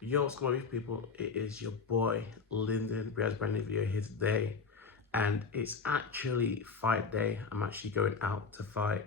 Yo, what's going on, people? It is your boy Lyndon. We have a brand new video here today, and it's actually fight day. I'm actually going out to fight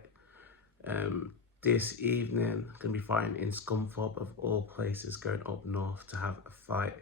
this evening. Gonna be fighting in Scunthorpe, of all places, going up north to have a fight.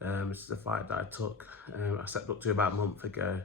This is a fight that I took. I stepped up to about a month ago.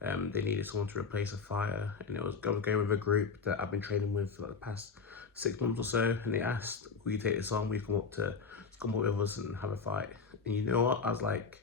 They needed someone to replace a fighter, and it was going with a group that I've been training with for like the past 6 months or so. And they asked, "Will you take this on? We come up with us and have a fight." And you know what? I was like,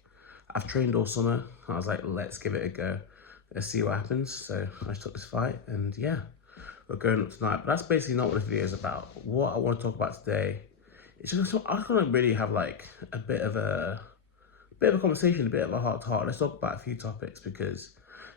I've trained all summer. I was like, let's give it a go. Let's see what happens. So I just took this fight, and yeah, we're going up tonight. But that's basically not what this video is about. What I want to talk about today is just I was gonna really have like a bit of a conversation, a bit of a heart to heart. Let's talk about a few topics because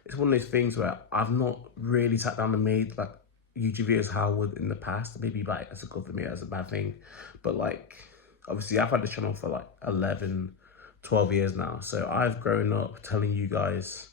it's one of those things where I've not really sat down and made like YouTube videos how I would in the past. Maybe like that's a good thing, maybe that's a bad thing. But like obviously I've had this channel for like 11, 12 years now. So I've grown up telling you guys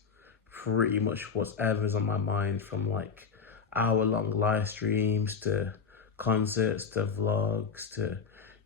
pretty much whatever's on my mind, from like hour-long live streams to concerts to vlogs to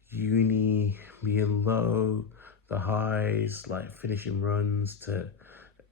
uni, being low, the highs, like finishing runs, to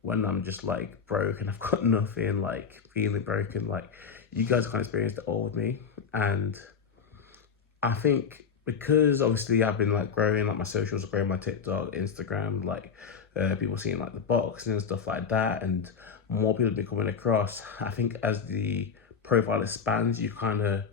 when I'm just like broke and I've got nothing, like feeling broken. Like you guys can't experience it all with me. And I think because obviously I've been like growing, like my socials are growing, my TikTok, Instagram, like people seeing like the boxing and stuff like that, and more people have been coming across. I think as the profile expands, you kind of,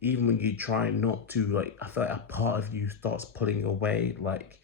even when you try not to, like, I feel like a part of you starts pulling away. Like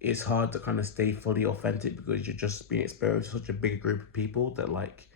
it's hard to kind of stay fully authentic because you're just being exposed to such a big group of people that, like,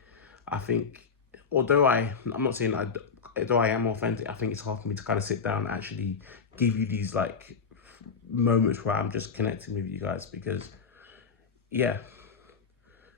I think, although I'm not saying though I am authentic, I think it's hard for me to kind of sit down and actually give you these like moments where I'm just connecting with you guys, because yeah,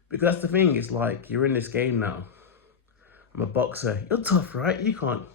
because that's the thing, it's like you're in this game now. I'm a boxer. You're tough, right? You can't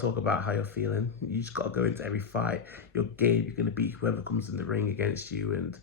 talk about how you're feeling. You just gotta go into every fight. Your game, you're gonna beat whoever comes in the ring against you, and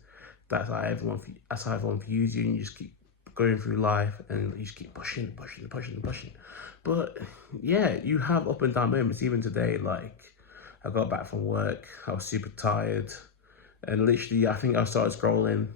that's how everyone views you, and you just keep going through life and you just keep pushing. But yeah, you have up and down moments. Even today, like I got back from work, I was super tired, and literally I think I started scrolling,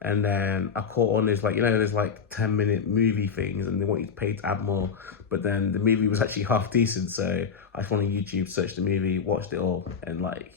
and then I caught on this, like, you know, there's like 10-minute movie things and they want you to pay to add more. But then the movie was actually half decent. So I just went on YouTube, searched the movie, watched it all. And like,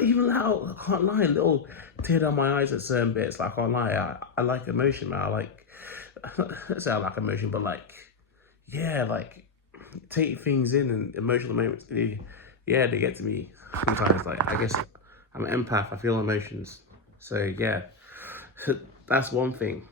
even now, I can't lie, a little tear down my eyes at certain bits. Like, I can't lie, I like emotion, man. I like, let's say I like emotion, but like, yeah, like take things in, and emotional moments, they get to me sometimes. Like, I guess I'm an empath, I feel emotions. So yeah. That's one thing.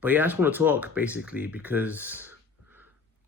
But yeah, I just want to talk basically because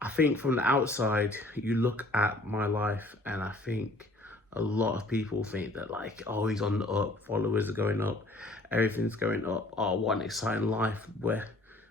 I think from the outside, you look at my life and I think a lot of people think that, like, oh, he's on the up, followers are going up, everything's going up. Oh, what an exciting life. Where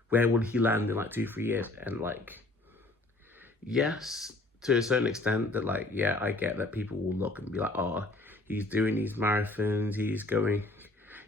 would he land in like 2-3 years? And like, yes, to a certain extent, that like, yeah, I get that people will look and be like, oh, he's doing these marathons, he's going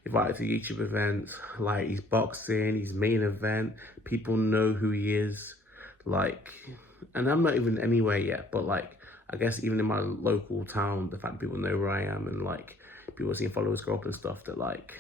invited to YouTube events, like he's boxing, he's main event, people know who he is, like, and I'm not even anywhere yet, but like, I guess even in my local town, the fact that people know where I am, and like, people seeing followers grow up and stuff, that like,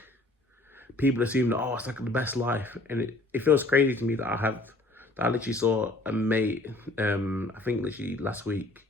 people assume that, oh, it's like the best life, and it feels crazy to me that I literally saw a mate, I think literally last week,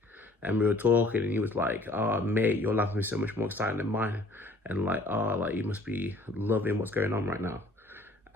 and we were talking, and he was like, oh, mate, your life is so much more exciting than mine. And like, oh, like you must be loving what's going on right now.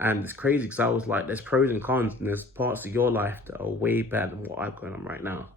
And it's crazy because I was like, there's pros and cons, and there's parts of your life that are way better than what I've going on right now.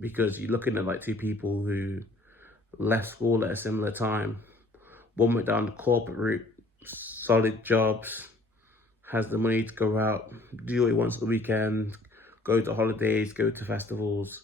Because you're looking at like two people who left school at a similar time. One went down the corporate route, solid jobs, has the money to go out, do what he wants at the weekend, go to holidays, go to festivals,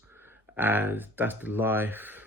and that's the life.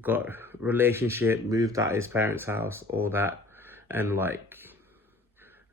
Got relationship, moved out of his parents' house, all that, and like,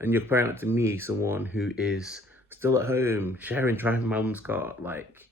and you're comparing that to me, someone who is still at home, driving my mum's car, like,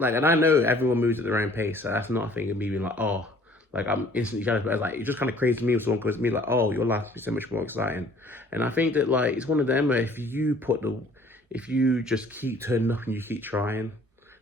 and I know everyone moves at their own pace, so that's not a thing of me being like, oh, like I'm instantly jealous, but like, it just kind of crazy to me when someone goes to me like, oh, your life is so much more exciting. And I think that like, it's one of them where if you just keep turning up and you keep trying,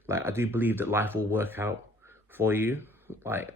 like, I do believe that life will work out for you. Like,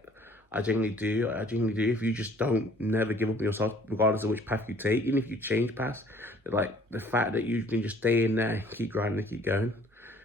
I genuinely do. I genuinely do. If you just don't never give up on yourself, regardless of which path you take, even if you change paths, like the fact that you can just stay in there, keep grinding, and keep going,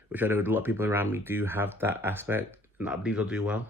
which I know a lot of people around me do have that aspect, and I believe they'll do well.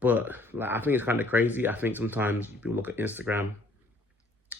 But like, I think it's kind of crazy. I think sometimes people look at Instagram,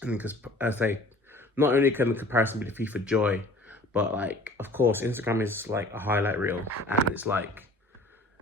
and because I say, not only can the comparison be the thief of joy, but like, of course, Instagram is like a highlight reel, and it's like,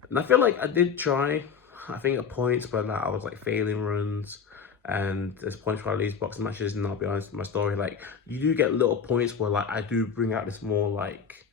and I feel like I did try, I think at points, but like, I was like failing runs, and there's points where I lose boxing matches, and I'll be honest with my story, like, you do get little points where like I do bring out this more like,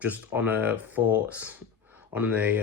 just on a thoughts, on a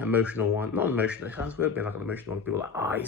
emotional one, not emotional, it sounds weird being like an emotional one. People are like, oh,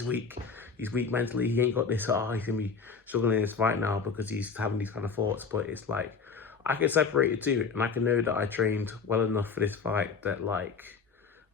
he's weak mentally, he ain't got this, oh, he's gonna be struggling in this fight now because he's having these kind of thoughts. But it's like, I can separate it too, and I can know that I trained well enough for this fight that like,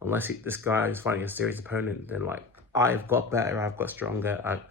unless this guy is fighting a serious opponent, then like, I've got better, I've got stronger, I've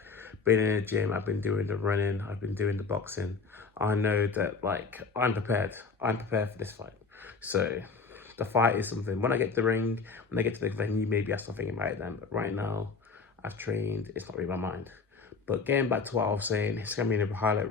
been in the gym, I've been doing the running, I've been doing the boxing. I know that like, I'm prepared for this fight. So the fight is something. When I get to the ring, when I get to the venue, maybe I start thinking about it then. But right now, I've trained. It's not really my mind. But getting back to what I was saying, it's gonna be in a highlight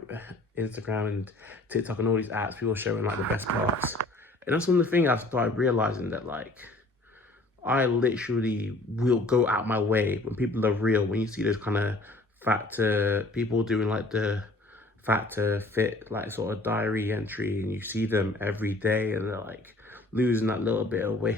Instagram and TikTok and all these apps. People showing like the best parts, and that's one of the things I've started realizing that like, I literally will go out my way when people are real. When you see those kind of fat to people doing like the fat to fit like sort of diary entry, and you see them every day, and they're like losing that little bit of weight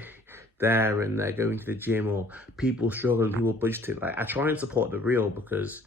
there, and they're going to the gym, or people struggling, people budgeting. Like, I try and support the real because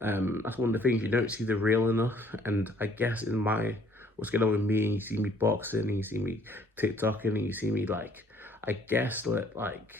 that's one of the things, you don't see the real enough. And I guess in my, what's going on with me, and you see me boxing, and you see me TikToking, and you see me like, I guess that like,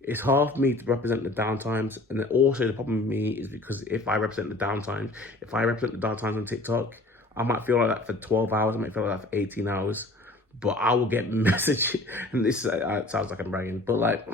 it's hard for me to represent the downtimes. And then also the problem with me is because if I represent the downtimes, if I represent the downtimes on TikTok, I might feel like that for 12 hours, I might feel like that for 18 hours, but I will get messages, and this sounds like I'm bragging, but like,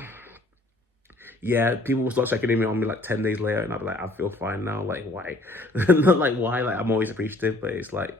yeah, people will start checking in on me like 10 days later, and I'll be like, I feel fine now, like, why? Not like, why, like, I'm always appreciative, but it's like,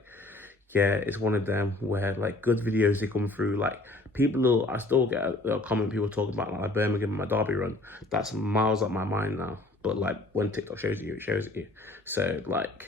yeah, it's one of them where like good videos, they come through, like people will, I still get a comment, people talking about like Birmingham, my Derby run, that's miles up my mind now. But like, when TikTok shows you, it shows you. So like,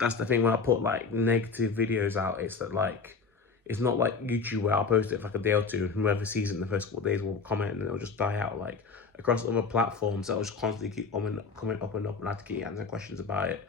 that's the thing, when I put like negative videos out, it's that like, it's not like YouTube where I'll post it for like a day or two, and whoever sees it in the first couple of days will comment, and then it'll just die out. Like, across other platforms, I'll just constantly keep coming up and up, and I have to keep answering questions about it,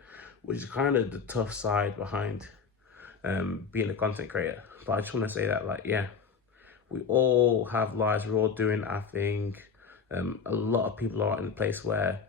which is kind of the tough side behind being a content creator. But I just want to say that like, yeah, we all have lives, we're all doing our thing. A lot of people are in a place where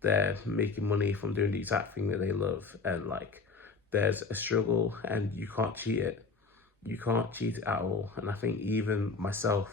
they're making money from doing the exact thing that they love, and like, there's a struggle, and you can't cheat it. You can't cheat it at all. And I think even myself,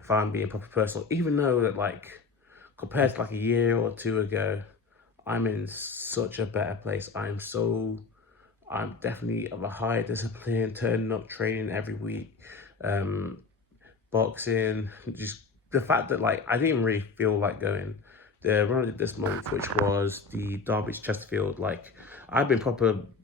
if I'm being proper personal, even though that like, compared to like a year or two ago, I'm in such a better place. I'm definitely of a higher discipline, turning up, training every week, boxing, just the fact that like, I didn't really feel like going. The run I did this month, which was the Derby to Chesterfield, like, I've been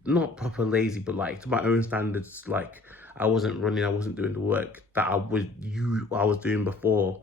not proper lazy, but like, to my own standards, like, I wasn't running, I wasn't doing the work that I was doing before.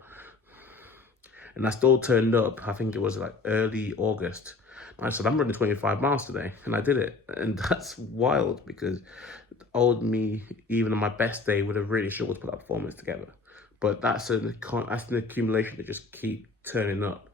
And I still turned up, I think it was like early August. I said, I'm running 25 miles today, and I did it. And that's wild, because old me, even on my best day, would have really struggled to put that performance together. But that's an accumulation that just keep turning up.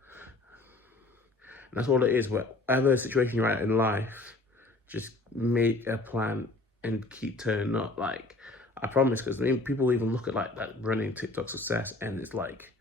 And that's all it is. Whatever situation you're at in life, just make a plan and keep turning up. Like, I promise, because people even look at like that running TikTok success, and it's like,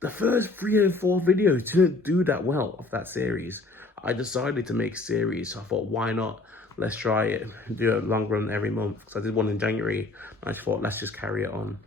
the first 3 and 4 videos didn't do that well of that series. I decided to make a series, so I thought, why not? Let's try it, do a long run every month. Because I did one in January, and I just thought, let's just carry it on.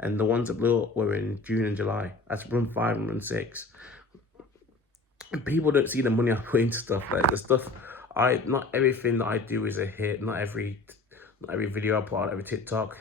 And the ones that blew up were in June and July. That's run 5 and run 6. And people don't see the money I put into stuff. Like, the stuff, not everything that I do is a hit. Not every video I put out, every TikTok.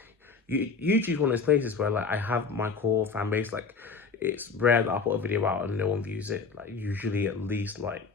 YouTube's one of those places where like, I have my core fan base. Like, it's rare that I put a video out and no one views it. Like, usually at least like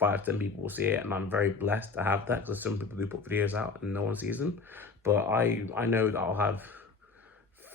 5-10 people will see it, and I'm very blessed to have that, because some people do put videos out and no one sees them. But I know that I'll have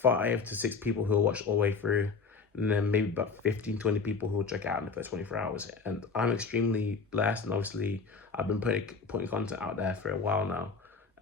5 to 6 people who will watch all the way through, and then maybe about 15, 20 people who will check out in the first 24 hours. And I'm extremely blessed, and obviously I've been putting content out there for a while now,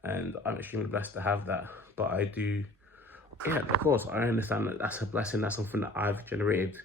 and I'm extremely blessed to have that. But I do, yeah, of course, I understand that that's a blessing. That's something that I've generated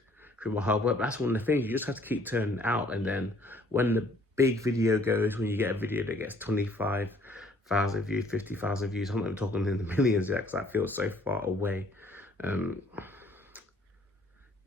through my hard work. But that's one of the things, you just have to keep turning out. And then when the big video goes, when you get a video that gets 25,000 views, 50,000 views, I'm not even talking in the millions yet, because that feels so far away.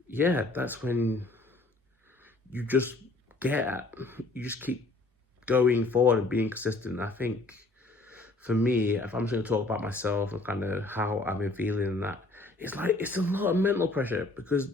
Yeah, that's when you just you just keep going forward and being consistent. I think for me, if I'm just going to talk about myself and kind of how I've been feeling and that, it's like, it's a lot of mental pressure, because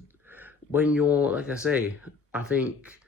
when you're, like I say, I think,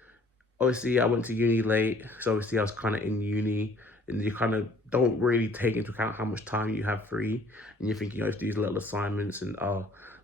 obviously I went to uni late, so obviously I was kind of in uni, and you kind of don't really take into account how much time you have free, and you're thinking, you have to do these little assignments, and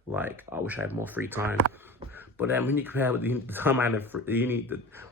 like, I wish I had more free time. But then when you compare with the time I had when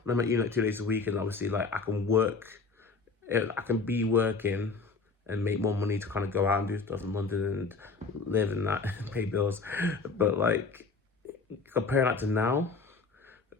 I'm at uni like 2 days a week, and obviously like I can be working and make more money to kind of go out and do stuff in London and live and that and pay bills. But like, comparing that to now,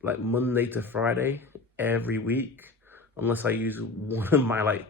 like Monday to Friday, every week, unless I use one of my like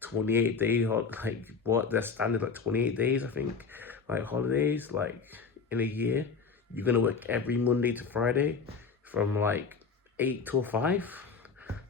28 day, like what their standard, like 28 days, I think, like holidays, like in a year, you're gonna work every Monday to Friday from like 8 till 5.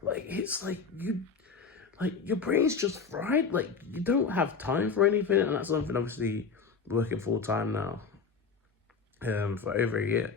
Like, it's like your brain's just fried. Like, you don't have time for anything, and that's something, obviously working full time now, for over a year.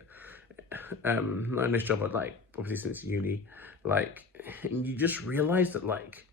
Not in this job, but like obviously since uni, like, and you just realize that, like,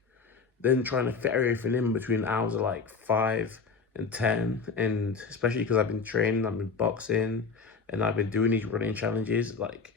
then trying to fit everything in between hours of like 5 and 10, and especially because I've been training, I've been boxing, and I've been doing these running challenges, like,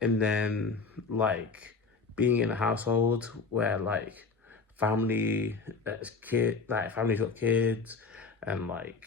and then like being in a household where like family's got kids, and like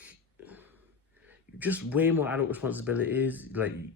just way more adult responsibilities. Like, you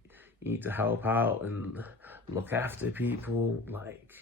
need to help out and look after people. Like,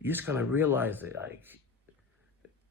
you just kind of realize that, like,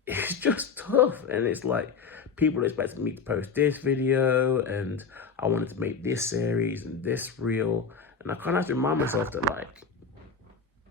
it's just tough. And it's like, people expected me to post this video, and I wanted to make this series and this reel, and I kind of have to remind myself that, like,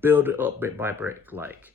build it up bit by brick. Like,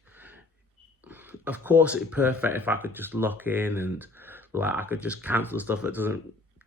of course it'd be perfect if I could just lock in, and like I could just cancel stuff that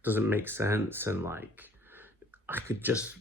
doesn't make sense, and like I could just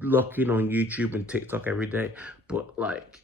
lock in on YouTube and TikTok every day. But like,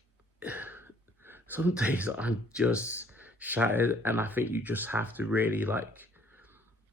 some days I'm just shattered, and I think you just have to really, like,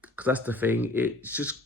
because that's the thing, it's just,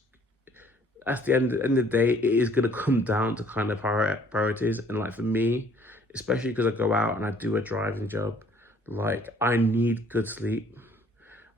at the end of the day, it is going to come down to kind of priorities. And like, for me, especially because I go out and I do a driving job, like, I need good sleep.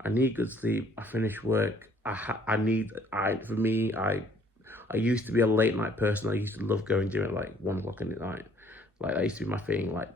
I need good sleep. I finish work. For me, I used to be a late night person. I used to love going gym at like 1 o'clock in the night. Like, that used to be my thing. Like,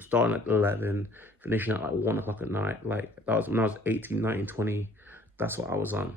starting at 11, finishing at like 1 o'clock at night. Like, that was when I was 18, 19, 20. That's what I was on.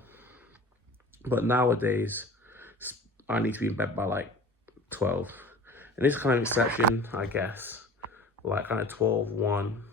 But nowadays, I need to be in bed by like 12. And this kind of exception, I guess, like kind of 12, 1.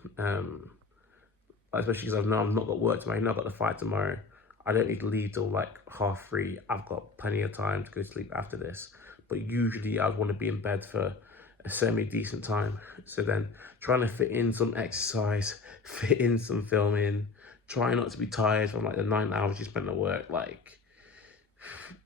Especially because I know I've not got work tomorrow, I know I've got the fight tomorrow. I don't need to leave till like 3:30. I've got plenty of time to go to sleep after this. But usually I want to be in bed for a semi-decent time. So then trying to fit in some exercise, fit in some filming, try not to be tired from like the 9 hours you spend at work, like,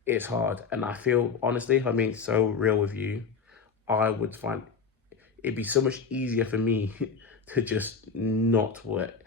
it's hard. And I feel, honestly, if I'm being so real with you, I would find it'd be so much easier for me to just not work.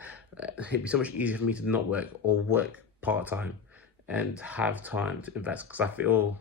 It'd be so much easier for me to not work, or work part-time and have time to invest, because I feel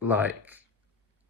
like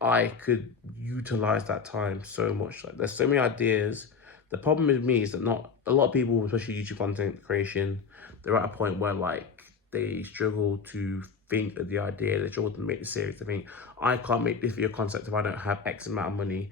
I could utilize that time so much. Like, there's so many ideas. The problem with me is that not a lot of people, especially YouTube content creation, they're at a point where like they struggle to think of the idea, they struggle to make the series. They think, I can't make this video concept if I don't have X amount of money.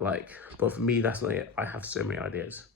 Like, but for me, that's not it. I have so many ideas.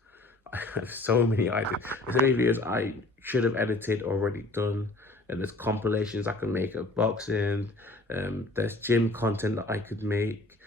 I have so many ideas. There's so many videos I should have edited, already done. And there's compilations I can make of boxing. There's gym content that I could make.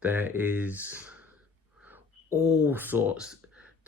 There is all sorts,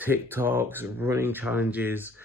TikToks, running challenges,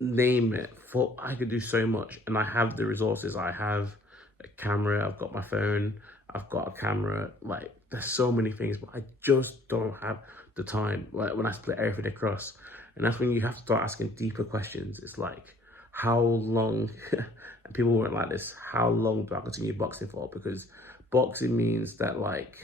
name it. I could do so much, and I have the resources. I have a camera, I've got my phone, I've got a camera. Like, there's so many things, but I just don't have the time. Like, when I split everything across, and that's when you have to start asking deeper questions. It's like, how long? And people weren't like this. How long do I continue boxing for? Because boxing means that, like,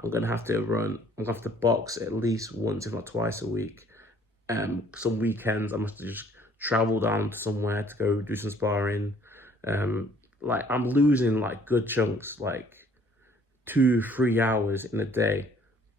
I'm gonna have to run. I'm gonna have to box at least once, if not twice a week. Some weekends I must just travel down to somewhere to go do some sparring. Like, I'm losing like good chunks, like 2, 3 hours in a day,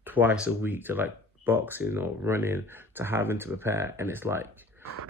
twice a week, to like boxing or running, to having to prepare. And it's like,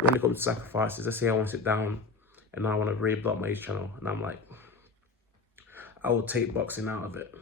when it comes to sacrifices, let's say I want to sit down and I want to really block my YouTube channel, and I'm like, I will take boxing out of it,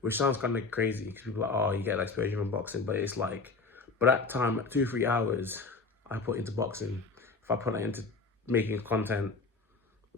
which sounds kind of crazy because people are like, oh, you get exposure from boxing, but it's like, but that time, 2, 3 hours I put into boxing, if I put that into making content,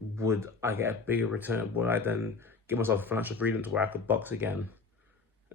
would I get a bigger return? Would I then give myself financial freedom to where I could box again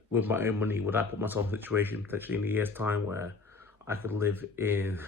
with my own money? Would I put myself in a situation potentially in a year's time where I could live in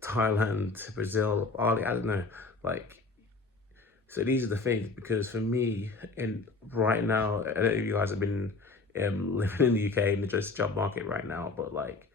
Thailand, Brazil, Bali? I don't know. Like, so these are the things, because for me, and right now, I don't know if you guys have been living in the UK in the just job market right now, but like,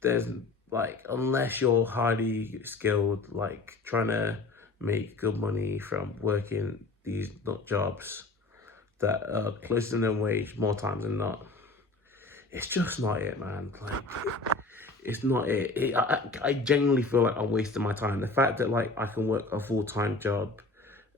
there's like, unless you're highly skilled, like trying to make good money from working these nut jobs that are closer to minimum wage more times than not, it's just not it, man. Like, it's not it. I genuinely feel like I'm wasting my time. The fact that like I can work a full-time job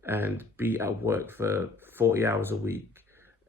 and be at work for 40 hours a week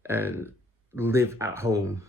and live at home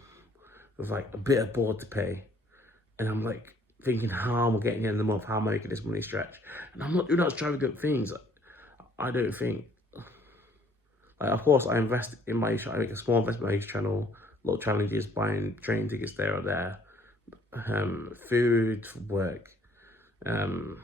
with like a bit of board to pay, and I'm like thinking, how am I getting the end of the month? How am I making this money stretch? And I'm not doing extravagant things. I don't think. Like, of course, I invest in my. I make a small investment in my channel. A lot of challenges, buying train tickets there or there, food, work, the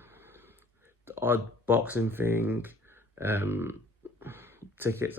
odd boxing thing, tickets.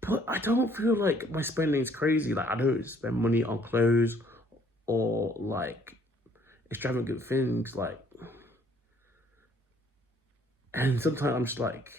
But I don't feel like my spending is crazy. Like, I don't spend money on clothes or like extravagant things. Like, and sometimes I'm just like,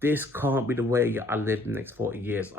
this can't be the way I live the next 40 years.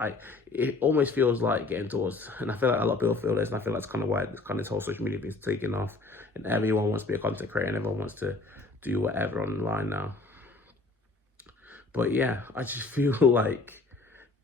It almost feels like getting towards, and I feel like a lot of people feel this, and I feel that's kind of why this kind of whole social media thing's taking off, and everyone wants to be a content creator, and everyone wants to do whatever online now. But yeah, I just feel like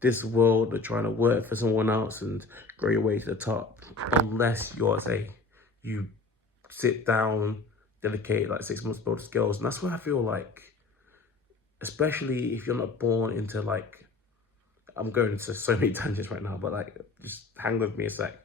this world of trying to work for someone else and grow your way to the top, unless you sit down, dedicate like 6 months to build skills. And that's where I feel like, especially if you're not born into like, I'm going into so many tangents right now, but like, just hang with me a sec.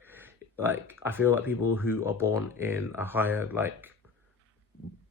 Like, I feel like people who are born in a higher like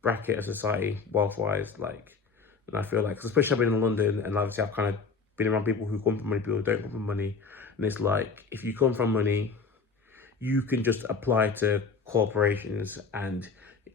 bracket of society, wealth-wise, like, and I feel like, especially I've been in London, and obviously I've kind of been around people who come from money, people who don't come from money, and it's like, if you come from money, you can just apply to corporations and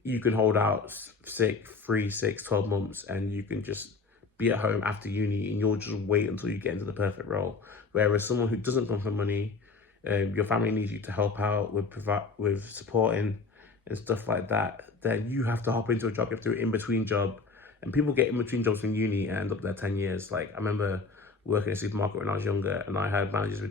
you can hold out 3, 6, 12 months, and you can just be at home after uni, and you'll just wait until you get into the perfect role. Whereas someone who doesn't come from money, your family needs you to help out with supporting and stuff like that, then you have to hop into a job, you have to do an in-between job. And people get in-between jobs from uni and end up there 10 years. Like, I remember working in a supermarket when I was younger, and I had managers with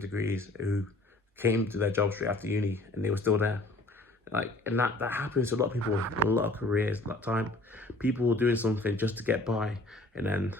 degrees who came to their job straight after uni, and they were still there. Like, and that happens to a lot of people in a lot of careers. A lot of time, people were doing something just to get by, and then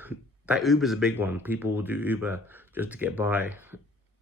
that Uber's a big one. People will do Uber just to get by,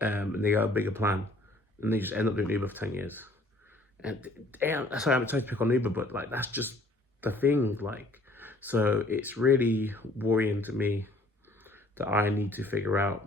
and they got a bigger plan, and they just end up doing Uber for 10 years. And sorry, I'm trying to pick on Uber, but like, that's just the thing. Like, so it's really worrying to me that I need to figure out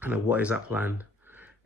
kind of what is that plan,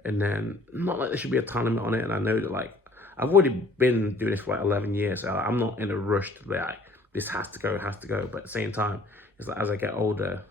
and then not like there should be a time limit on it. And I know that like, I've already been doing this for like 11 years, so I'm not in a rush to be like, this has to go, it has to go. But at the same time, it's like, as I get older,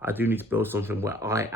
I do need to build something where I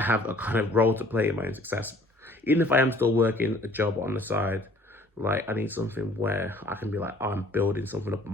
have a kind of role to play in my own success. Even if I am still working a job on the side, like, I need something where I can be like, oh, I'm building something up on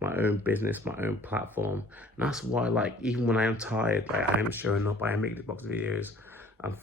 my own business, my own platform. And that's why, like, even when I am tired, like, I am showing up, I am making the boxing videos, I'm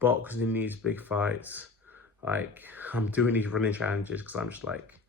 boxing these big fights, like, I'm doing these running challenges, because I'm just like,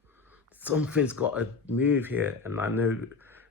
something's got to move here. And I know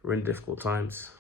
we're in difficult times.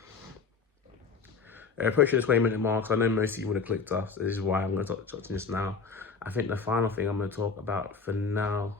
approaching the 20-minute mark, so I know most of you would have clicked off. So this is why I'm going to talk to this now. I think the final thing I'm going to talk about for now,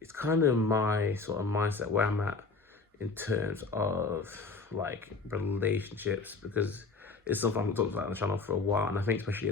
it's kind of my sort of mindset where I'm at in terms of like relationships, because it's something I've talked about on the channel for a while, and I think especially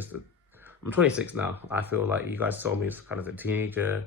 I'm 26 now. I feel like you guys saw me as kind of a teenager,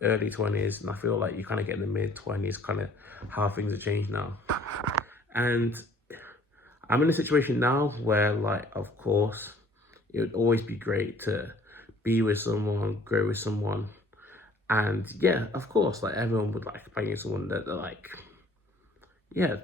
early 20s, and I feel like you kind of get in the mid 20s, kind of how things have changed now. And I'm in a situation now where, like, of course, it would always be great to be with someone, grow with someone. And yeah, of course, like everyone would like finding someone that they're like, yeah,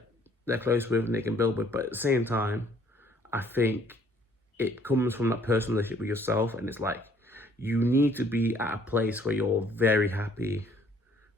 they're close with and they can build with. But at the same time, I think it comes from that personal relationship with yourself. And it's like, you need to be at a place where you're very happy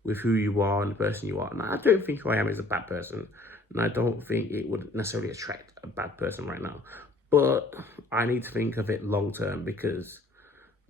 with who you are and the person you are. And I don't think who I am is a bad person. And I don't think it would necessarily attract a bad person right now. But I need to think of it long term, because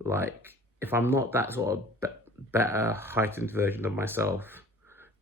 like, if I'm not that sort of better heightened version of myself,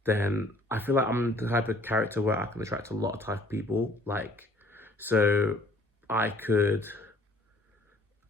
then I feel like I'm the type of character where I can attract a lot of type of people. Like, so I could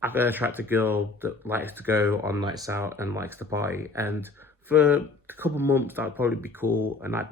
attract a girl that likes to go on nights out and likes to party, and for a couple months that'd probably be cool, and I'd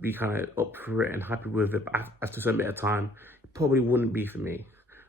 be kind of up for it and happy with it. But after a certain bit of time, it probably wouldn't be for me.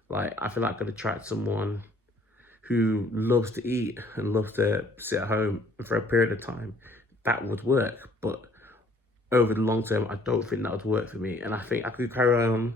Like, I feel like I could attract someone who loves to eat and loves to sit at home for a period of time. That would work, but over the long term, I don't think that would work for me. And I think I could carry on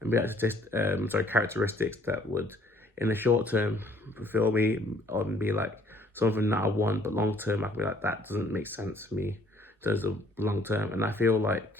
and be like characteristics that would, in the short term, fulfill me and be like something that I want, but long term, I could be like, that doesn't make sense for me in terms of long term. And I feel like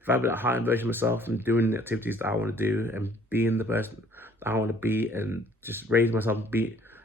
if I be that higher version of myself and doing the activities that I want to do and being the person that I want to be and just raise myself,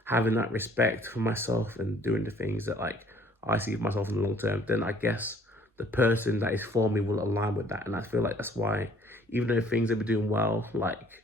having that respect for myself and doing the things that like I see for myself in the long term, then I guess the person that is for me will align with that. And I feel like that's why, even though things have been doing well, like,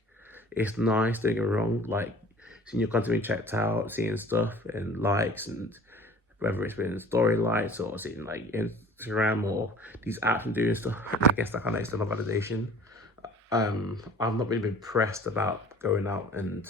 it's nice, don't get me wrong, like seeing your content being checked out, seeing stuff and likes, and whether it's been story likes or seeing like Instagram or these apps and doing stuff, I guess that kind of external validation. I've not really been pressed about going out and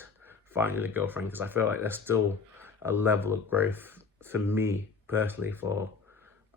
finding a girlfriend, because I feel like there's still a level of growth for me personally. I feel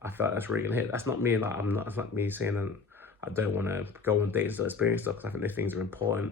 like that's really gonna hit. That's not me. Like, that's not me saying that I don't want to go on dates or experience stuff, because I think those things are important.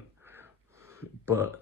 But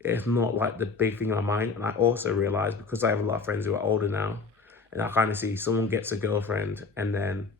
it's not like the big thing in my mind. And I also realize, because I have a lot of friends who are older now, and I kind of see someone gets a girlfriend, and then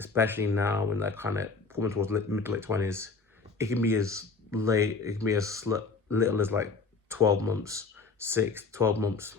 especially now when they're kind of coming towards mid to late 20s, it can be as late, it can be as little as like 12 months, 12 months,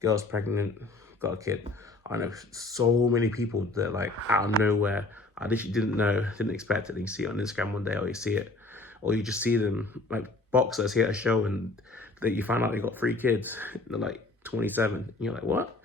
girl's pregnant, got a kid. I know so many people that like out of nowhere, I literally didn't expect it. You see it on Instagram one day, or you see it, or you just see them like boxers here at a show, and that you find out they got 3 kids. They're like 27, and you're like, what?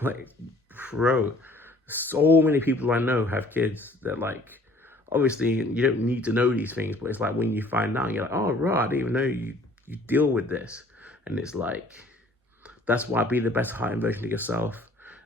Like, bro, so many people I know have kids that like, obviously you don't need to know these things, but it's like when you find out, you're like, oh right, I didn't even know you deal with this. And it's like, that's why be the best heightened version of yourself,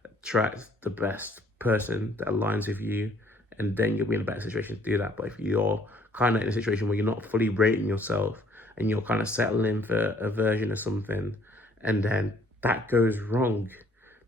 attract the best person that aligns with you, and then you'll be in a better situation to do that. But if you're kind of in a situation where you're not fully rating yourself and you're kind of settling for a version of something, and then that goes wrong,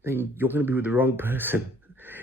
then you're going to be with the wrong person.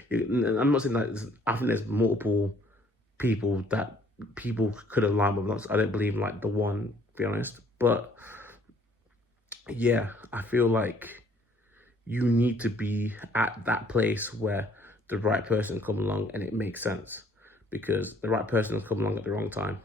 I'm not saying that, I think there's multiple people that people could align with. I don't believe in like the one, to be honest. But yeah, I feel like you need to be at that place where the right person come along and it makes sense, because the right person has come along at the wrong time,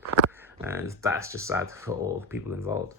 and that's just sad for all people involved.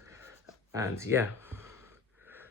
And yeah,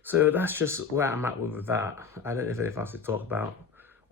so that's just where I'm at with that. I don't know if there's anything else to talk about.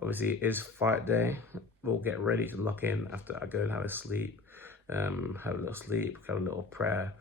Obviously, it is fight day. We'll get ready to lock in after I go and have a sleep, have a little sleep, have a little prayer,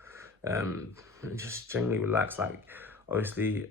and just generally relax. Like, obviously,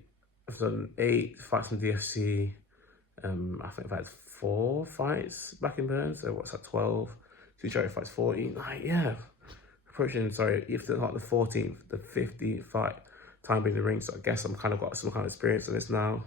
I've done 8 fights in DFC. I think I've had 4 fights back in Burns. So what's that, 12? 2 charity fights, 14. Like, yeah, approaching, sorry, if it's not the 14th, the 50th fight time being in the ring. So I guess I'm kind of got some kind of experience in this now.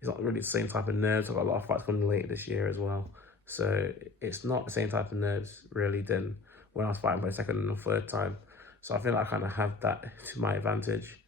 It's not really the same type of nerves. I've got a lot of fights coming later this year as well. So it's not the same type of nerves really than when I was fighting for the second and the third time. So I feel like I kind of have that to my advantage.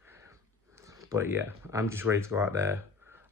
But yeah, I'm just ready to go out there.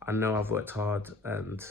I know I've worked hard, and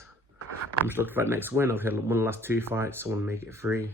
I'm just looking for that next win. I've had one of the last 2 fights, so I want to make it 3.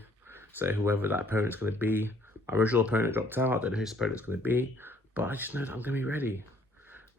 So whoever that opponent's going to be, my original opponent dropped out. I don't know who his opponent's going to be, but I just know that I'm going to be ready.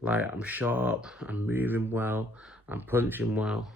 Like, I'm sharp, I'm moving well, I'm punching well.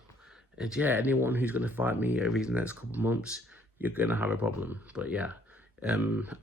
And yeah, anyone who's going to fight me over these next couple of months, you're going to have a problem. But yeah,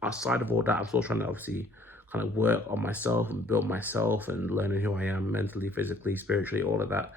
outside of all that, I'm still trying to obviously kind of work on myself and build myself and learning who I am mentally, physically, spiritually, all of that.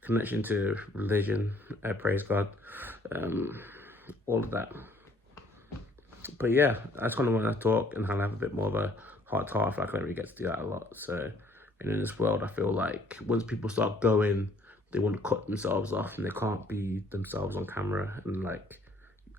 Connection to religion, praise God, all of that. But yeah, I just kind of want to talk and kind of have a bit more of a heart to heart. I feel like I don't really get to do that a lot. So, and in this world, I feel like once people start going, they want to cut themselves off and they can't be themselves on camera. And like,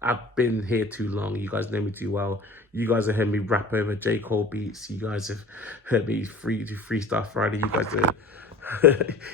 I've been here too long. You guys know me too well. You guys have heard me rap over J. Cole beats. You guys have heard me do Freestyle Friday. You guys are,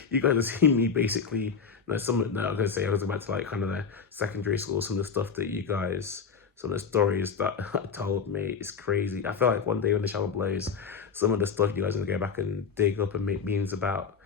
you guys have seen me basically. No, I was gonna say I was about to like kind of the secondary school. Some of the stuff that you guys, some of the stories that told me is crazy. I feel like one day when the shower blows, some of the stuff you guys are gonna go back and dig up and make memes about.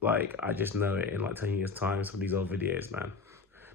Like, I just know it in like 10 years time. Some of these old videos, man.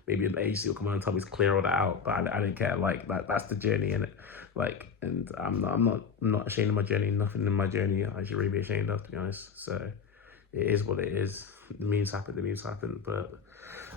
Maybe an agency will come out and tell me to clear all that out, but I don't care. Like, that's the journey, innit? Like, and I'm not ashamed of my journey. Nothing in my journey I should really be ashamed of, to be honest. So it is what it is. The memes happen. But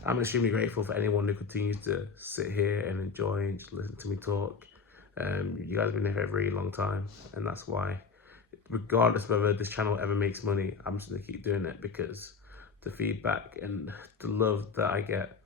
I'm extremely grateful for anyone who continues to sit here and enjoy and just listen to me talk. You guys have been here for a very long time, and that's why, regardless of whether this channel ever makes money, I'm just gonna keep doing it because the feedback and the love that I get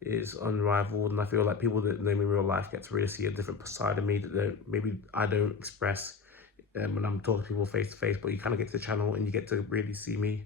is unrivaled, and I feel like people that know me in real life get to really see a different side of me that maybe I don't express when I'm talking to people face to face. But you kind of get to the channel and you get to really see me.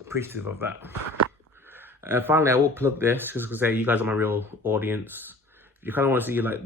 Appreciative of that. Finally, I will plug this because I say you guys are my real audience. If you kind of want to see like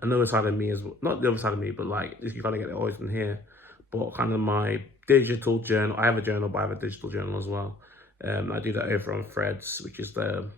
another side of me as well, not the other side of me, but like you kind of get the always in here. But kind of my digital journal. I have a journal, but I have a digital journal as well. I do that over on Threads, which is the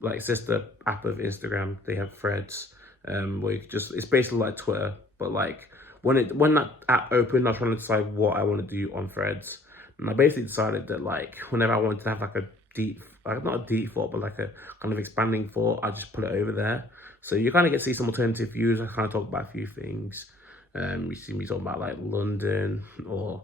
like sister app of Instagram. They have Threads, where you it's basically like Twitter, but like when that app opened, I was trying to decide what I want to do on Threads, and I basically decided that like whenever I wanted to have like a deep, like not a deep thought, but like a kind of expanding thought, I just put it over there. So you kind of get to see some alternative views. I kind of talk about a few things. You see me talking about like London or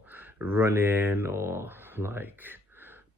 running or like.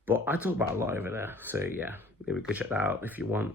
But I talk about a lot over there. So yeah, maybe go check that out if you want.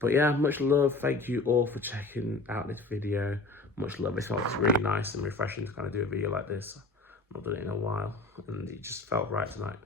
But yeah, much love. Thank you all for checking out this video. Much love. It felt really nice and refreshing to kind of do a video like this. I've not done it in a while, and it just felt right tonight.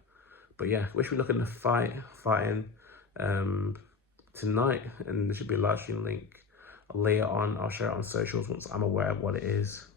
But yeah, wish me luck in the fighting tonight, and there should be a live stream link later on. I'll share it on socials once I'm aware of what it is.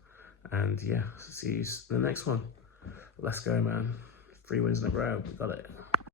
And yeah, see you in the next one. Let's go, man. 3 wins in a row. We got it.